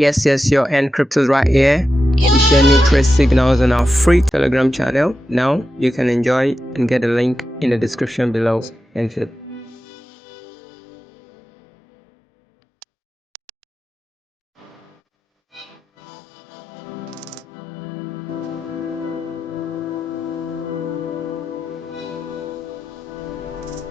Yes, your Encrypt is right here. We share new trade signals on our free Telegram channel. Now you can enjoy and get a link in the description below. Thank you.